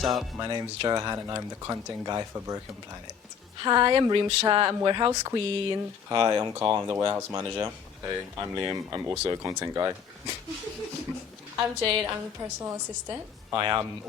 What's up? My name's Johan and I'm the content guy for Broken Planet. Hi, I'm Rimsha. I'm warehouse queen. Hi, I'm Carl. I'm the warehouse manager. Hey, I'm Liam. I'm also a content guy. I'm Jade. I'm the personal assistant. I am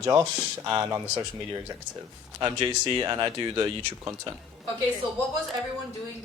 Josh, and I'm the social media executive. I'm JC, and I do the YouTube content. Okay, so what was everyone doing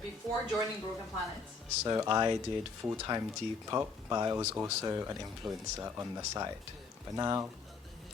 before joining Broken Planet? So I did full-time Depop, but I was also an influencer on the side. But now,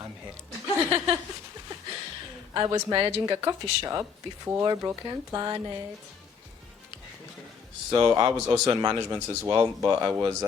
I'm here. I was managing a coffee shop before Broken Planet. So I was also in management as well, but I was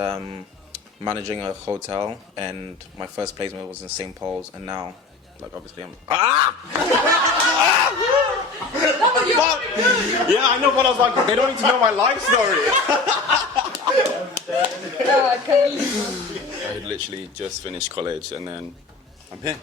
managing a hotel, and my first placement was in St. Paul's, and now, like, obviously I'm... Yeah, I know, but I was like, they don't need to know my life story. I had literally just finished college and then I'm here.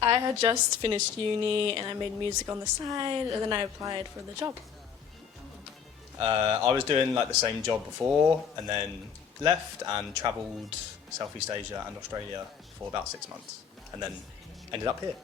I had just finished uni and I made music on the side, and then I applied for the job. I was doing like the same job before, and then left and travelled Southeast Asia and Australia for about 6 months, and then ended up here.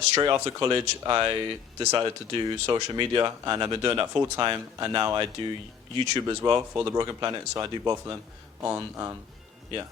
Straight after college, I decided to do social media, and I've been doing that full time. And now I do YouTube as well for the Broken Planet, so I do both of them on, yeah.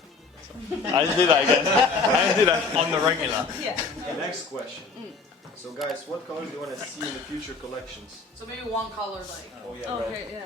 I didn't do that again. I didn't do that. On the regular. Yeah. Next question. So guys, what colors do you want to see in the future collections? So maybe one color, like Oh yeah, Okay, yeah.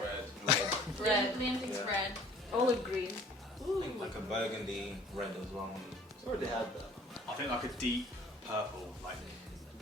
red. Liam thinks red. Olive green. Like a burgundy red as well. I already had that. I think like a deep purple, like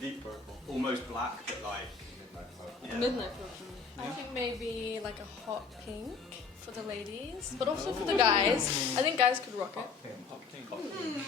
Deep purple. almost black, but like Midnight. I think maybe like a hot pink for the ladies, but also for the guys. I think guys could rock it.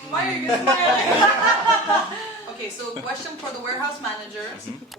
Why are you smiling? Okay, so question for the warehouse manager.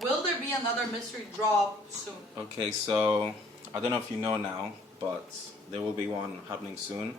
Will there be another mystery drop soon? Okay, so I don't know if you know now, but there will be one happening soon.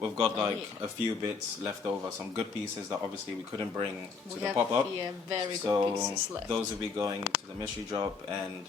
We've got like a few bits left over, some good pieces that obviously we couldn't bring to the pop-up. Yeah, very So good pieces left. those will be going to the mystery drop, and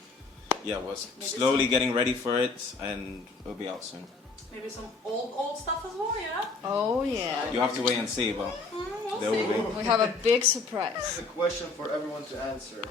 yeah, we're slowly getting ready for it, and it'll be out soon. Maybe some old stuff as well, yeah? Oh yeah. You have to wait and see, but We'll there see. will be. We have a big surprise. It's a question for everyone to answer.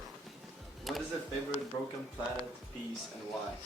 What is your favorite Broken Planet piece and why?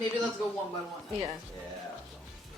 Maybe let's go one by one. Yeah. Yeah,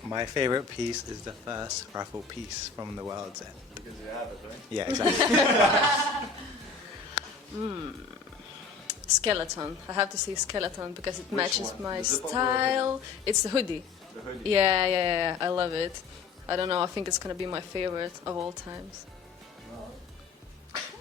My favorite piece is the first raffle piece from the World's End. because you have it, right? Yeah, exactly. Skeleton. I have to say skeleton because it Which matches one? my The zip-up or the style. It's the hoodie. The hoodie. Yeah. I love it. I don't know. I think it's gonna be my favorite of all times.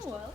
Oh well.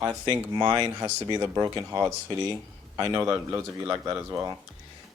I think mine has to be the Broken Hearts hoodie. I know that loads of you like that as well.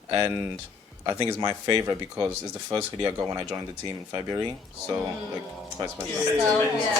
And I think it's my favorite because it's the first hoodie I got when I joined the team in February. So, like, quite special.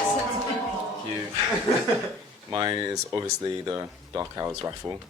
Thank you. Mine is obviously the Dark Hours raffle.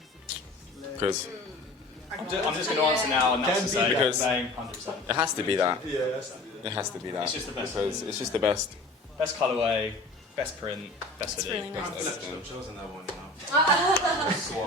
Because I'm just going to answer now, and that's to say because- same 100%. it has to be that. Yeah, that's It has to be that. It's just the best. Because it's just the best. Best colorway, best print, best It's hoodie. really nice. I've chosen that one, you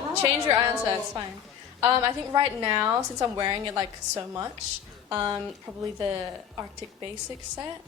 know. Change your answer. It's fine. I think right now, since I'm wearing it like so much, probably the Arctic Basics set.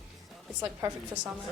It's like perfect for summer.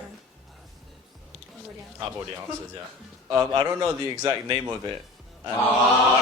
Already answered. I've already answered, yeah. I don't know the exact name of it. And I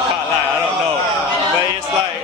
can't lie, I don't know. But it's like,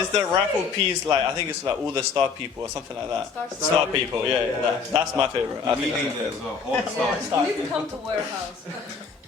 it's the raffle piece, like, I think it's like all the star people or something like that. Star people, yeah. That's my favorite. I think that's my favorite. as well. All the stars. You need to come to warehouse.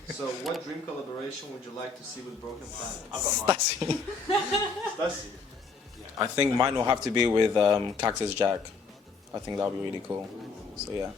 So, what dream collaboration would you like to see with Broken Planet? Stassi. Stassi. I think mine will have to be with Cactus Jack. I think that would be really cool. So, yeah.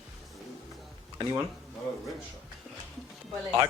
Anyone? Oh, Rimshot. I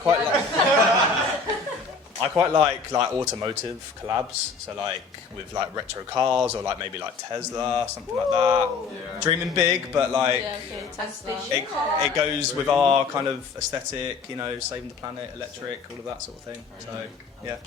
quite like automotive collabs, so like with like retro cars or like maybe like Tesla, something like that. Yeah. Dreaming big, but like Yeah, okay, Tesla. it goes with our kind of aesthetic, you know, saving the planet, electric, all of that sort of thing. So yeah.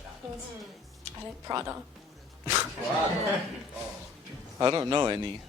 I think Prada. I don't know any.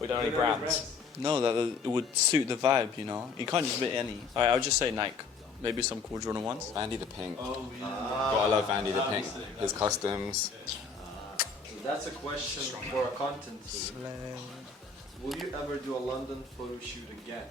We don't have any brands. No, that it would suit the vibe, you know. You can't just be any. Alright, I'll just say Nike. Maybe some cool Jordan ones. Vandy the Pink. Gotta love Vandy the Pink. His customs. That's a question for a content team. Will you ever do a London photo shoot again?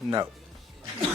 No. Yeah,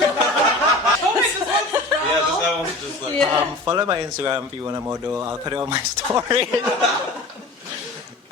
this guy wants to just like. Follow my Instagram if you want a model. I'll put it on my story.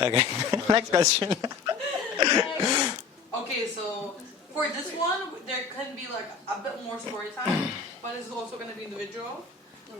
Okay, next question. Okay, so for this one, there can be like a bit more story time, but it's also going to be individual.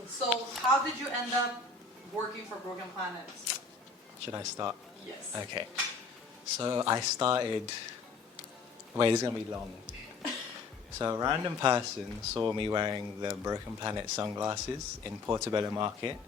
So how did you end up working for Broken Planets? Should I start? Yes. Okay. So I started. Wait, this is gonna be long. So a random person saw me wearing the Broken Planet sunglasses in Portobello Market,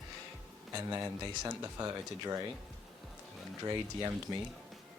and then they sent the photo to Dre, and then Dre DM'd me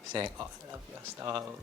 saying, "Oh, I love your style.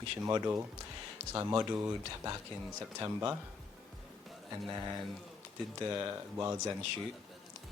We should model." So I modeled back in September, and then did the World's End shoot.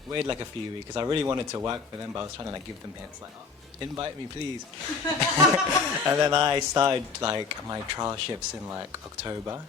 Waited like a few weeks because I really wanted to work for them, but I was trying to like give them hints like, "Oh, invite me, please." And then I started like my trial shifts in like October,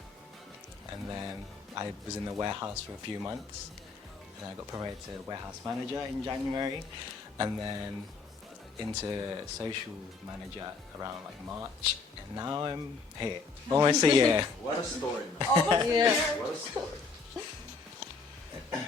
and then I was in the warehouse for a few months, and I got promoted to warehouse manager in January, and then into social manager around like March, and now I'm here, almost a year. What a story, man. Yeah. What a story.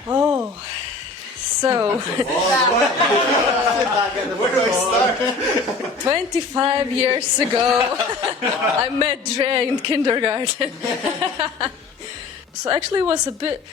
Oh, so Where do I start? 25 years ago, I met Dre in kindergarten. So actually it was a bit,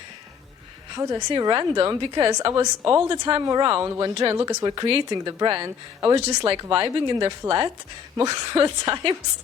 how do I say, random, because I was all the time around when Dre and Lucas were creating the brand. I was just like vibing in their flat most of the times.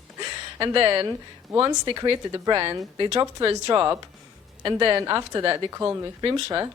And then once they created the brand, they dropped first drop. And then after that, they called me, "Rimsha,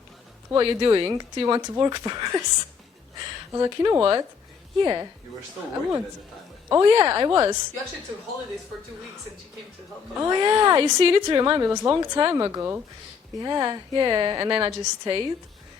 what are you doing? Do you want to work for us?" I was like, you know what? Yeah. You were still I working want. at the time. Oh yeah, I was. You actually took holidays for 2 weeks and she came to help you. Oh yeah, you see, you need to remind me, it was a long time ago. Yeah, yeah. And then I just stayed.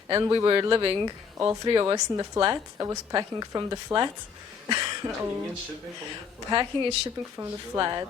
And we were living, all three of us, in the flat. I was packing from the flat. Packing and shipping from the flat. Packing and shipping from the flat.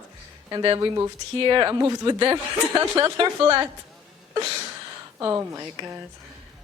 And then we moved here. I moved with them to another flat. Oh my God.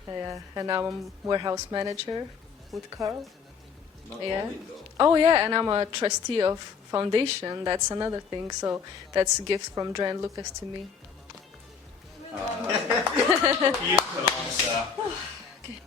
Yeah. And now I'm warehouse manager with Carl. Not Yeah. only though. Oh yeah, and I'm a trustee of foundation. That's another thing. So that's a gift from Dre and Lucas to me.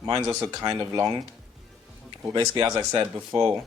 Mine's also kind of long. Well, basically, as I said before,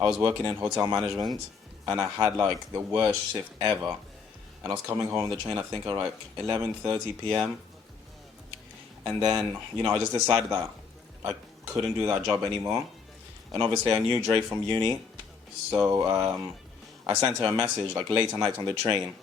I was working in hotel management, and I had like the worst shift ever. And I was coming home on the train, I think at like 11:30 p.m. And then, you know, I just decided that I couldn't do that job anymore. And obviously I knew Dre from uni, so I sent her a message like late at night on the train.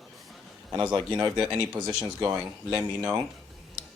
And I was like, you know, if there are any positions going, let me know.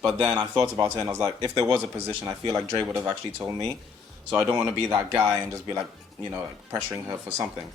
But then I thought about it and I was like, if there was a position, I feel like Dre would have actually told me. So I don't want to be that guy and just be like, you know, like pressuring her for something.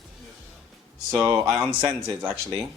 So I unsent it actually.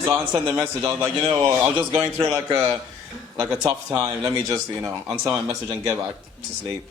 So I unsent the message. I was like, you know what, I was just going through like a tough time. Let me just, you know, unsend my message and get back to sleep.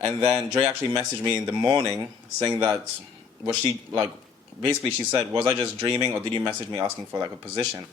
And then Dre actually messaged me in the morning saying that, was she, like, basically she said, was I just dreaming or did you message me asking for like a position?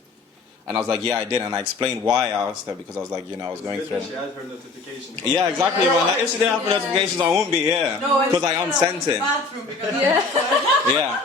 And I was like, yeah, I did. And I explained why I asked her because I was like, you know, I was going through. She had her notifications. Yeah, exactly, man. Like, if she didn't have her notifications, I wouldn't be here. Because I unsent it. Yeah.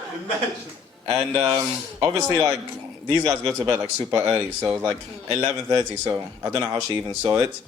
And obviously, like, these guys go to bed like super early. So like 11:30. So I don't know how she even saw it.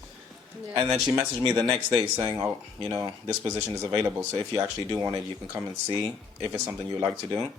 Yeah. And then she messaged me the next day saying, oh, you know, this position is available. So if you actually do want it, you can come and see if it's something you would like to do.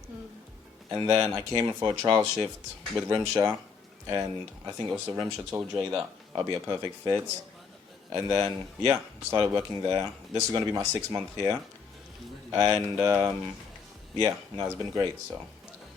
And then I came in for a trial shift with Rimsha. And I think also Rimsha told Dre that I'll be a perfect fit. And then, yeah, started working there. This is going to be my 6th month here. And, yeah, no, it's been great. So,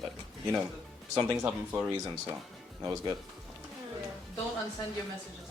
like, you know, some things happen for a reason. So that was good. Don't unsend your messages.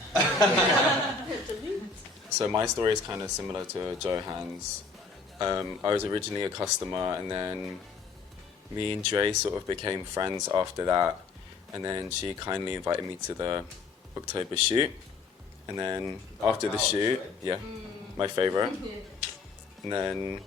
So my story is kind of similar to Johan's. I was originally a customer, and then me and Dre sort of became friends after that. And then she kindly invited me to the October shoot. And then after the shoot, yeah, my favorite. And then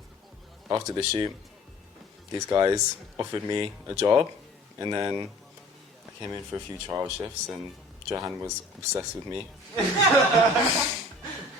after the shoot, these guys offered me a job. And then I came in for a few trial shifts, and Johan was obsessed with me.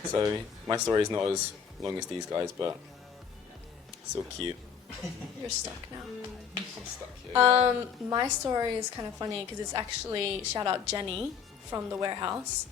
So my story is not as long as these guys, but So cute. You're stuck now. I'm stuck here. My story is kind of funny because it's actually shout out Jenny from the warehouse.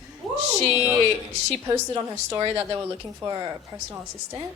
She posted on her story that they were looking for a personal assistant,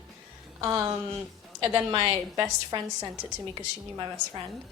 and then my best friend sent it to me because she knew my best friend,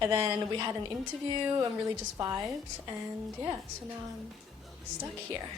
and then we had an interview and really just vibed, and yeah, so now I'm stuck here.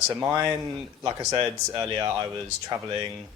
So mine, like I said earlier, I was travelling.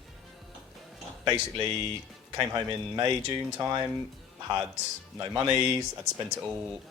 Basically, came home in May, June time. Had no money. I'd spent it all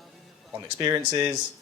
on experiences,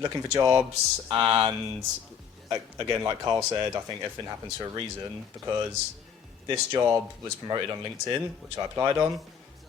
looking for jobs, and again, like Carl said, I think everything happens for a reason, because this job was promoted on LinkedIn, which I applied on,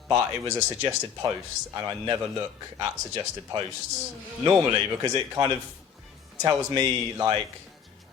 but it was a suggested post, and I never look at suggested posts normally because it kind of tells me like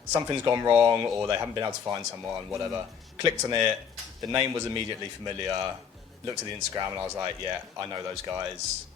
something's gone wrong or they haven't been able to find someone, whatever. Clicked on it, the name was immediately familiar, looked at the Instagram and I was like, yeah, I know those guys.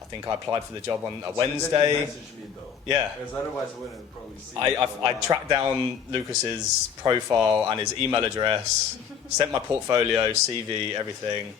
I think I applied for the job on a Wednesday. Message me though. Yeah. Because otherwise I wouldn't probably see I tracked down Lucas's profile and his email address, sent my portfolio, CV, everything.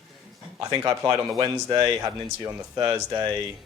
I think I applied on the Wednesday, had an interview on the Thursday,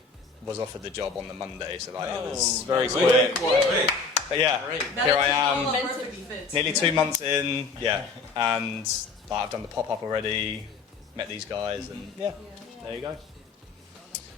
was offered the job on the Monday, so like it was very quick. But yeah, here I am, nearly 2 months in, yeah, and like, I've done the pop-up already, met these guys, and yeah, there you go.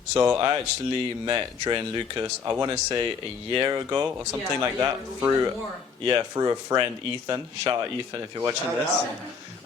So I actually met Dre and Lucas, I want to say a year ago or something like that, through a friend, Ethan. Shout out Ethan if you're watching this.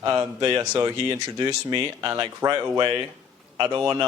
But yeah, so he introduced me, and like right away, I don't want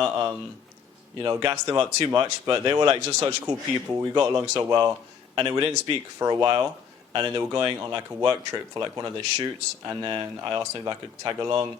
to gas them up too much, but they were like just such cool people. We got along so well, and then we didn't speak for a while, and then they were going on like a work trip for like one of their shoots, and then I asked them if I could tag along.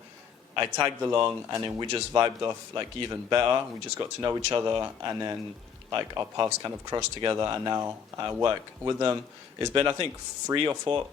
I tagged along, and then we just vibed off like even better. We just got to know each other, and then like our paths kind of crossed together, and now I work with them. It's been I think 3 or 4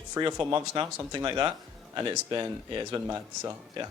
months now, something like that, and it's been mad. So yeah.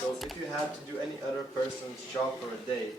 So if you had to do any other person's job for a day,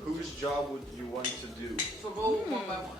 whose job would you want to do? So go one by one.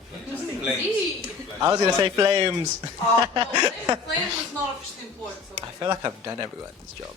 I was gonna say Flames. Flames is not officially employed, so. I feel like I've done everyone's job.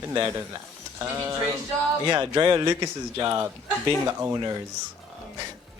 Been there, done that. Maybe Dre's job? Yeah, Dre or Lucas's job, being the owners.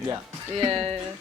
Yeah. Yeah.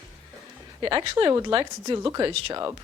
Actually, I would like to do Luca's job.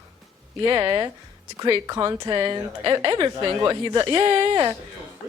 Yeah, to create content, Yeah, like everything what he does. Yeah.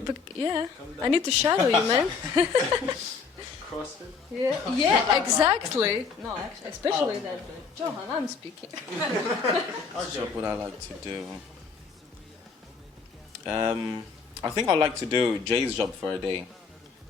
But yeah, I need to shadow you, man. CrossFit? Yeah, exactly. No, actually, especially that. Johan, I'm speaking. What job would I like to do? I think I'd like to do Jay's job for a day.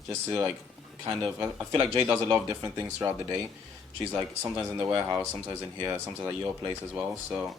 Just to like kind of, I feel like Jay does a lot of different things throughout the day. She's like sometimes in the warehouse, sometimes in here, sometimes at your place as well. So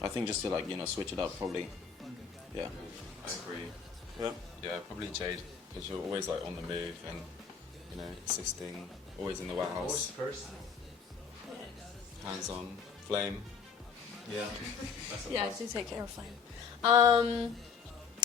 I think just to like, switch it up probably. Yeah. I agree. Yeah. Yeah, probably Jade, because you're always like on the move and assisting, always in the warehouse, person. hands on, Flame. Yeah. Yeah, I do take care of Flame.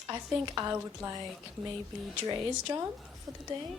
I think I would like maybe Dre's job for the day.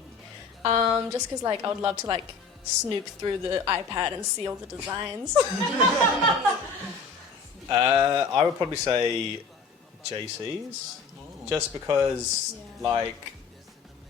Just because like I would love to like snoop through the iPad and see all the designs. I would probably say JC's, just because like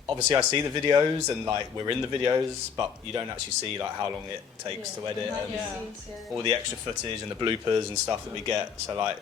obviously I see the videos and like we're in the videos, but you don't actually see like how long it takes to edit and all the extra footage and the bloopers and stuff that we get. So like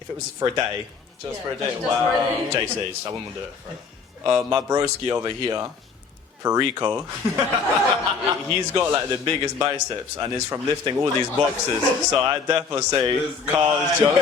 if it was for a day, just for a day, wow. JC's, I wouldn't want to do it forever. My broski over here, Perico, he's got like the biggest biceps and is from lifting all these boxes. So I definitely say Carl's job.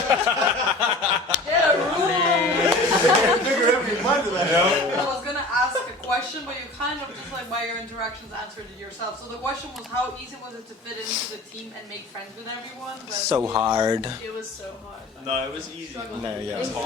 I was gonna ask a question, but you kind of just like by your interactions answered it yourself. So the question was, how easy was it to fit into the team and make friends with everyone? But So hard. it was so hard. No, it was easy. No, yeah. So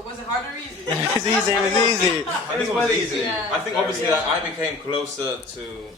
was it hard or easy? It was easy, it was easy. I think it was easy. Yeah. I think obviously like, I became closer to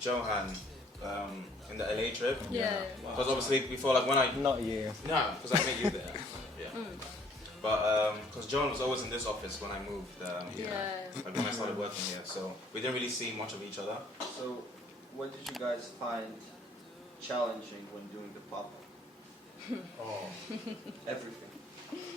Johan in the LA trip. Yeah. Because obviously before, like when I Not you. because I met you there. Yeah. But because John was always in this office when I moved, Yeah. like when I started working here, so we didn't really see much of each other. So, what did you guys find challenging when doing the pop-up? Everything.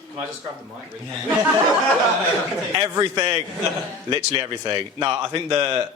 Can I just grab the mic? Really? Everything, literally everything. No, I think the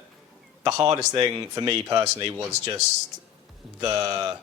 hardest thing for me personally was just the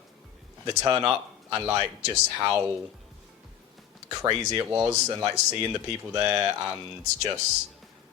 turn up and like just how crazy it was, and like seeing the people there, and just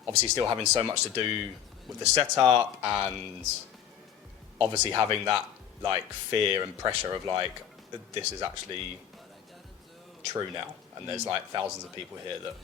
obviously still having so much to do with the setup, and obviously having that like fear and pressure of like this is actually true now, and there's like thousands of people here that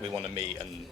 we want to meet, and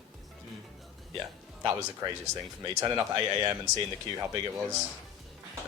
yeah, that was the craziest thing for me. Turning up at 8 a.m. and seeing the queue, how big it was.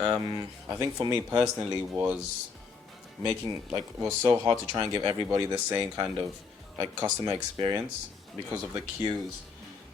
I think for me personally was was so hard to try and give everybody the same kind of like customer experience because of the queues.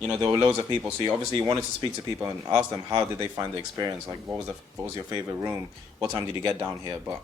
You know, there were loads of people, so you obviously wanted to speak to people and ask them how did they find the experience, like what was your favorite room, what time did you get down here, but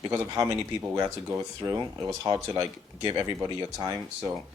because of how many people we had to go through, it was hard to like give everybody your time. So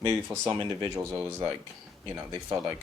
maybe for some individuals it was like, you know, they felt like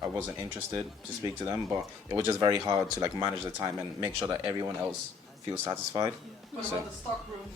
I wasn't interested to speak to them, but it was just very hard to like manage the time and make sure that everyone else feels satisfied. What So about the stock room?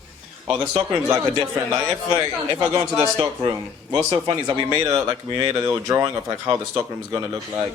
oh, the stock room's like a different. Like if I go into the stock room, what's so funny is that we made a little drawing of like how the stock room is gonna look like.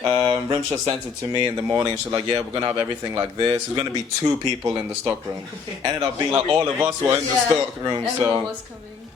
Rimsha sent it to me in the morning. She's like, yeah, we're gonna have everything like this. There's gonna be 2 people in the stock room. Ended up being like all of us were in the stock room. Everyone was coming.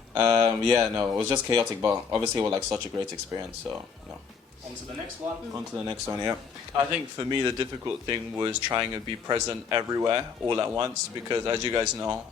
Yeah, no, it was just chaotic, but obviously it was like such a great experience. So no. On to the next one. On to the next one, yeah. I think for me the difficult thing was trying to be present everywhere all at once, because as you guys know,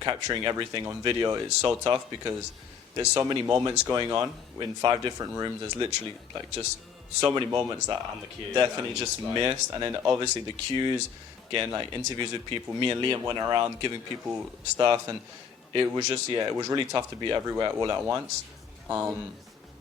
capturing everything on video is so tough because there's so many moments going on in 5 different rooms. There's literally like just so many moments that And the queue, definitely and just like- missed. And then obviously the queues, getting like interviews with people. Me and Liam went around giving people stuff, and it was just, yeah, it was really tough to be everywhere all at once.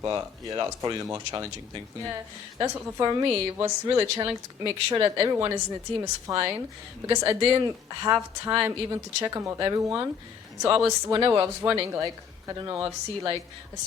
But yeah, that was probably the most challenging thing for me. Yeah, that's what for me it was really challenging to make sure that everyone is in the team is fine, because I didn't have time even to check on everyone. So whenever I was running, like I don't know, I see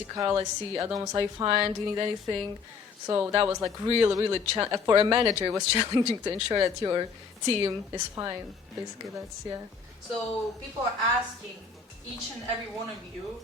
Carl, I see Adomus, how you fine? Do you need anything? So that was like really for a manager, it was challenging to ensure that your team is fine. Basically, that's yeah. So people are asking each and every one of you,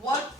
what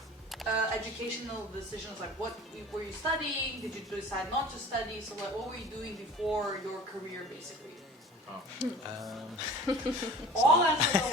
educational decisions, like what were you studying? Did you decide not to study? So what were you doing before your career, basically? All answers are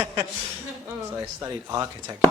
welcome. So I studied architecture.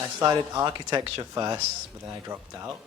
I started architecture first, but then I dropped out.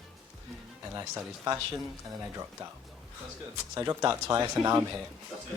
And I studied fashion, and then I dropped out. That's good. So I dropped out twice, and now I'm here.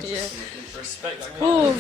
Yeah. Respect that. Ooh.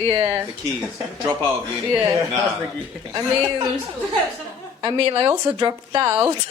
Yeah. The keys. Drop out of uni. Yeah. Nah. I mean, I also dropped out.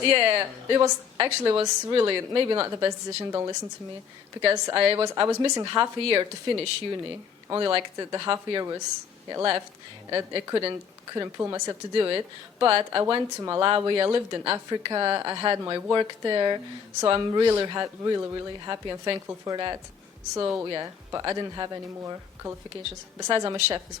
Yeah, it was really maybe not the best decision. Don't listen to me, because I was missing half a year to finish uni. Only like the half a year was left. I couldn't pull myself to do it. But I went to Malawi. I lived in Africa. I had my work there. So I'm really happy and thankful for that. So yeah, but I didn't have any more qualifications. Besides, I'm a chef as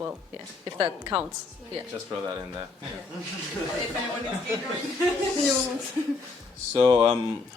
well. Yeah, if that counts. Yeah. Just throw that in there. If anyone is catering. So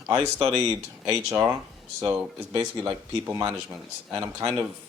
I studied HR, so it's basically like people management, and I'm kind of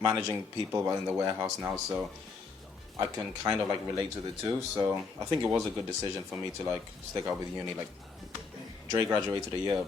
managing people in the warehouse now, so I can kind of like relate to the two. So I think it was a good decision for me to like stick out with uni. Like Dre graduated a year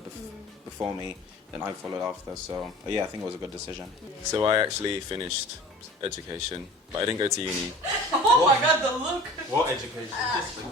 before me, and I followed after. So yeah, I think it was a good decision. So I actually finished education, but I didn't go to uni. Oh my god, the look! What education?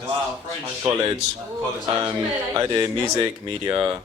Wow. College. I did music, media,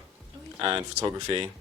and photography.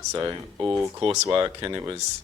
So all coursework, and it was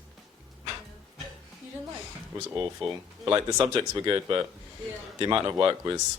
You didn't like? it was awful. But like the subjects were good, but the amount of work was.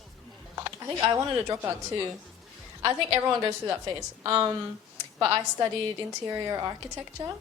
I think I wanted to drop out too. I think everyone goes through that phase. But I studied interior architecture.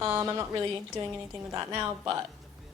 I'm not really doing anything with that now, but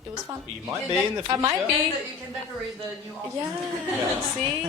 it was fun. You might be in the future. I might be. You can decorate the new office. Yeah. See?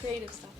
Creative stuff.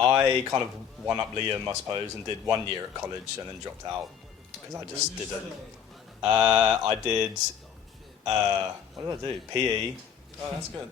I kind of one up Liam, I suppose, and did 1 year at college and then dropped out because I just didn't I did. What did I do? PE, Oh, that's good.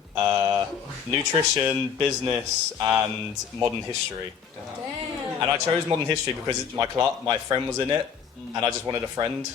nutrition, business, and modern history. Damn. And I chose modern history because my friend was in it, and I just wanted a friend.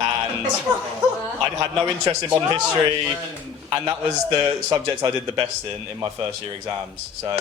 And I had no interest in modern history, and that was the subject I did the best in my first year exams. So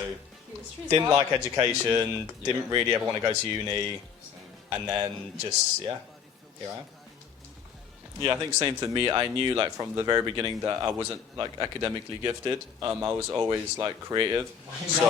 didn't like education, didn't really ever want to go to uni, and then just, yeah, here I am. Yeah, I think same for me. I knew like from the very beginning that I wasn't like academically gifted. I was always like creative. So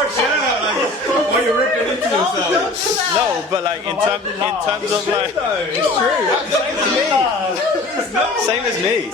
Why you ripping into yourself? no, but like in terms of like It's true. same as me.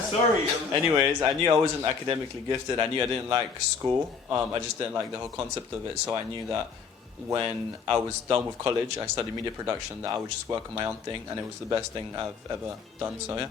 Sorry. Anyways, I knew I wasn't academically gifted. I knew I didn't like school. I just didn't like the whole concept of it. So I knew that when I was done with college, I studied media production, that I would just work on my own thing, and it was the best thing I've ever done. So yeah.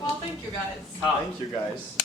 Well, thank you guys. Thank you guys.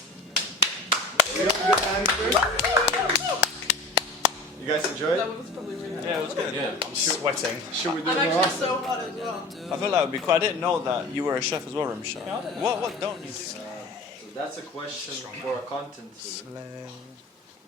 We got a good answer. You guys enjoyed? That was probably really good. Yeah, it was good. Yeah. I'm sweating. Should we do I'm more actually often? so hot as well. I feel like it would be cool. I didn't know that you were a chef as well, Rimsha. What don't you? So that's a question for a content.